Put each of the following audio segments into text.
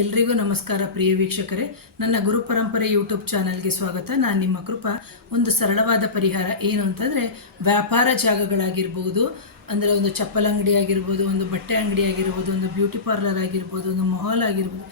ಎಲ್ರಿಗೂ ನಮಸ್ಕಾರ ಪ್ರಿಯ ವೀಕ್ಷಕರೇ, ನನ್ನ ಗುರು ಪರಂಪರೆ ಯೂಟ್ಯೂಬ್ ಚಾನಲ್ಗೆ ಸ್ವಾಗತ. ನಾನು ನಿಮ್ಮ ಕೃಪಾ. ಒಂದು ಸರಳವಾದ ಪರಿಹಾರ ಏನು ಅಂತಂದರೆ, ವ್ಯಾಪಾರ ಜಾಗಗಳಾಗಿರ್ಬೋದು, ಅಂದರೆ ಒಂದು ಚಪ್ಪಲ್ ಅಂಗಡಿ ಆಗಿರ್ಬೋದು, ಒಂದು ಬಟ್ಟೆ ಅಂಗಡಿ ಆಗಿರ್ಬೋದು, ಒಂದು ಬ್ಯೂಟಿ ಪಾರ್ಲರ್ ಆಗಿರ್ಬೋದು, ಒಂದು ಮಾಲ್ ಆಗಿರ್ಬೋದು,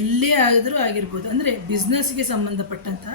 ಎಲ್ಲೇ ಆದರೂ ಆಗಿರ್ಬೋದು, ಅಂದರೆ ಬಿಸ್ನೆಸ್ಗೆ ಸಂಬಂಧಪಟ್ಟಂತಹ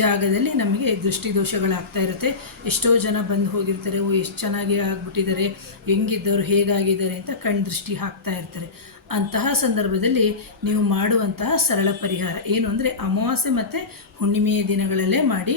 ಜಾಗದಲ್ಲಿ ನಮಗೆ ದೃಷ್ಟಿ ದೋಷಗಳಾಗ್ತಾ ಇರುತ್ತೆ. ಎಷ್ಟೋ ಜನ ಬಂದು ಹೋಗಿರ್ತಾರೆ, ಎಷ್ಟು ಚೆನ್ನಾಗಿ ಆಗ್ಬಿಟ್ಟಿದ್ದಾರೆ, ಹೆಂಗಿದ್ದವರು ಹೇಗಾಗಿದ್ದಾರೆ ಅಂತ ಕಣ್ಣು ದೃಷ್ಟಿ ಹಾಕ್ತಾ ಇರ್ತಾರೆ. ಅಂತಹ ಸಂದರ್ಭದಲ್ಲಿ ನೀವು ಮಾಡುವಂತಹ ಸರಳ ಪರಿಹಾರ ಏನು ಅಂದರೆ, ಅಮಾವಾಸ್ಯೆ ಮತ್ತು ಹುಣ್ಣಿಮೆಯ ದಿನಗಳಲ್ಲೇ ಮಾಡಿ.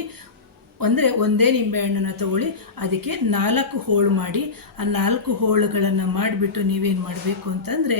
ಅಂದರೆ ಒಂದೇ ನಿಂಬೆಹಣ್ಣನ್ನು ತಗೊಳ್ಳಿ, ಅದಕ್ಕೆ 4 ಹೋಳು ಮಾಡಿ, ಆ 4 ಹೋಳುಗಳನ್ನು ಮಾಡಿಬಿಟ್ಟು ನೀವೇನು ಮಾಡಬೇಕು ಅಂತಂದರೆ,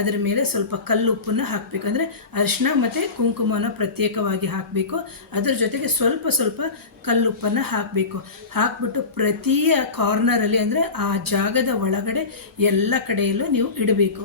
ಅದರ ಮೇಲೆ ಸ್ವಲ್ಪ ಕಲ್ಲುಪ್ಪನ್ನು ಹಾಕಬೇಕು. ಅಂದರೆ ಅರಿಶಿನ ಮತ್ತು ಕುಂಕುಮವನ್ನು ಪ್ರತ್ಯೇಕವಾಗಿ ಹಾಕಬೇಕು. ಅದರ ಜೊತೆಗೆ ಸ್ವಲ್ಪ ಸ್ವಲ್ಪ ಕಲ್ಲುಪ್ಪನ್ನು ಹಾಕಬೇಕು. ಹಾಕಿಬಿಟ್ಟು ಪ್ರತಿ ಕಾರ್ನರಲ್ಲಿ, ಅಂದರೆ ಆ ಜಾಗದ ಒಳಗಡೆ ಎಲ್ಲ ಕಡೆಯಲ್ಲೂ ನೀವು ಇಡಬೇಕು.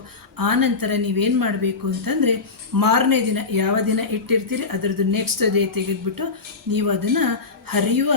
ಆನಂತರ ನೀವೇನು ಮಾಡಬೇಕು ಅಂತಂದರೆ, ಮಾರನೇ ದಿನ ಯಾವ ದಿನ ಇಟ್ಟಿರ್ತೀರಿ ಅದರದ್ದು ನೆಕ್ಸ್ಟ್ ಡೇ ತೆಗೆದುಬಿಟ್ಟು ನೀವು ಅದನ್ನು ಹರಿಯುವ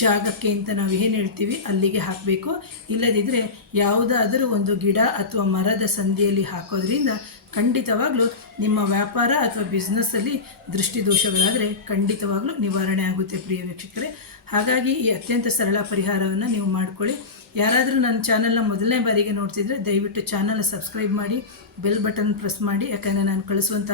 ಜಾಗಕ್ಕೆ ಅಂತ ನಾವು ಏನು ಹೇಳ್ತೀವಿ ಅಲ್ಲಿಗೆ ಹಾಕಬೇಕು. ಇಲ್ಲದಿದ್ದರೆ ಯಾವುದಾದರೂ ಒಂದು ಗಿಡ ಅಥವಾ ಮರದ ಸಂದಿಯಲ್ಲಿ ಹಾಕೋದ್ರಿಂದ ಖಂಡಿತವಾಗ್ಲೂ ನಿಮ್ಮ ವ್ಯಾಪಾರ ಅಥವಾ ಬಿಸ್ನೆಸ್ಸಲ್ಲಿ ದೃಷ್ಟಿದೋಷಗಳಾದರೆ ಖಂಡಿತವಾಗ್ಲೂ ನಿವಾರಣೆ ಆಗುತ್ತೆ ಪ್ರಿಯ ವೀಕ್ಷಕರೇ. ಹಾಗಾಗಿ ಈ ಅತ್ಯಂತ ಸರಳ ಪರಿಹಾರವನ್ನು ನೀವು ಮಾಡಿಕೊಳ್ಳಿ. ಯಾರಾದರೂ ನನ್ನ ಚಾನಲ್ನ ಮೊದಲನೇ ಬಾರಿಗೆ ನೋಡ್ತಿದ್ರೆ ದಯವಿಟ್ಟು ಚಾನಲ್ನ ಸಬ್ಸ್ಕ್ರೈಬ್ ಮಾಡಿ, ಬೆಲ್ ಬಟನ್ ಪ್ರೆಸ್ ಮಾಡಿ. ಯಾಕಂದರೆ ನಾನು ಕಳಿಸುವಂಥ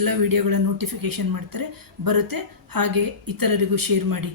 ಎಲ್ಲ ವೀಡಿಯೋಗಳ ನೋಟಿಫಿಕೇಷನ್ ಮಾಡ್ತಾರೆ ಬರುತ್ತೆ. ಹಾಗೆ ಇತರರಿಗೂ ಶೇರ್ ಮಾಡಿ.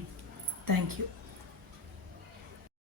Thank you.